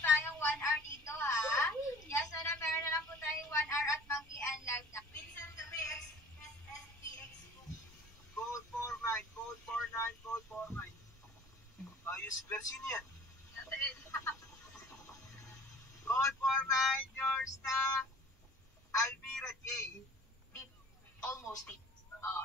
tayong 1 hour dito, ha? Yes, so na meron na lang po tayong 1 hour at mag-i-end live na. Minsan kami, SPX po. Code 49, code 49, code 49. Ayos, version yan. Code 49, yours na. Almira J. Deep. Almost deep.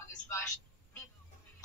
Dispatch. Deep.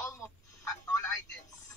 Almost. All items. 27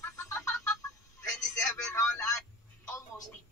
all items. Almost deep.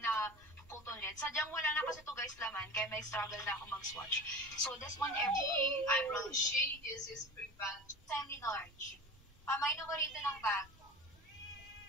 Na cotton red. Sadyang wala na kasi to guys laman, kaya may struggle na ako mag-swatch. So this one Eyebrow shade is prevent. semi-large. Pamay na ko rito ng bago.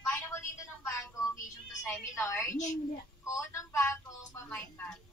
Pamay na ko dito ng bago, medium to semi-large. Coat ng bago, pamay bago.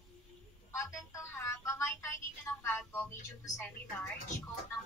Cotton to ha, pamay tayo dito ng bago, medium to semi-large. Coat ng...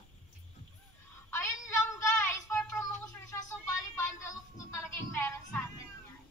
Ayun lang guys, for promotion siya, so bali bundle of two talaga yung meron sa atin yan.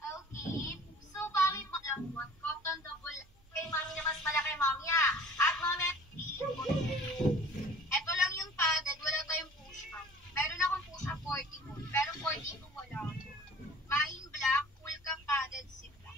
Okay, so bali malambot, cotton double. Kay mami na mas malaki mami ha. At mami, ito lang yung padded, wala tayong push up. Meron akong push up 40 mo, pero 40 mo wala. Mine black, full cup padded ziplock.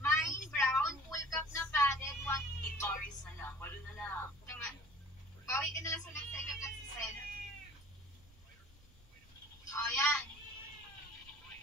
Mine brown, full cup na padded, 1. Itoris na lang, walo na lang. Naman. Bawi ka na lang sa next time ng seller. O, yan.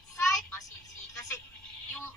Side. Masisi. Kasi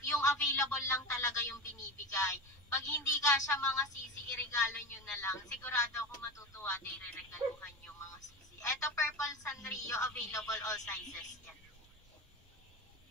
yung available lang talaga yung binibigay. Pag hindi ka siya mga sisi, iregalo nyo na lang. Sigurado ako matutuwa at ireregaluhan yung mga sisi. Eto Purple Sanrio, available all sizes yan.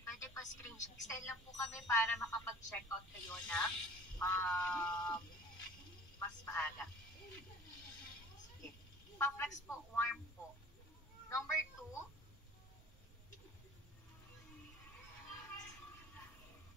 Pwede pa screenshot. Extend lang po kami para makapag-check out kayo na mas maaga. Sige. Pa-flex po, warm po. Number 2.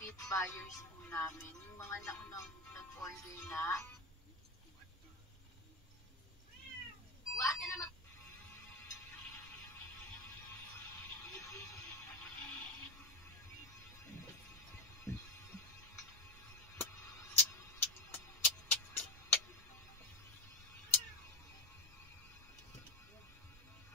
Pit buyers po namin, yung mga naunang nag-order na. Huwag ka na mag...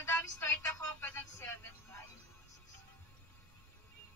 Madami start ako pa nag-7 guys.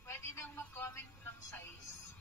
Pwede nang mag-comment ng size.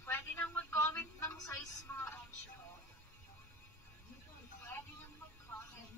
Pwede nang mag-comment ng size mga ansyo. Pwede nang mag-comment.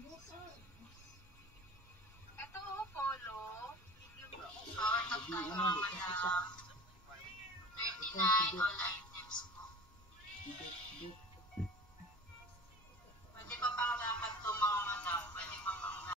Ito polo. Yung Tayo mga 39 all items po.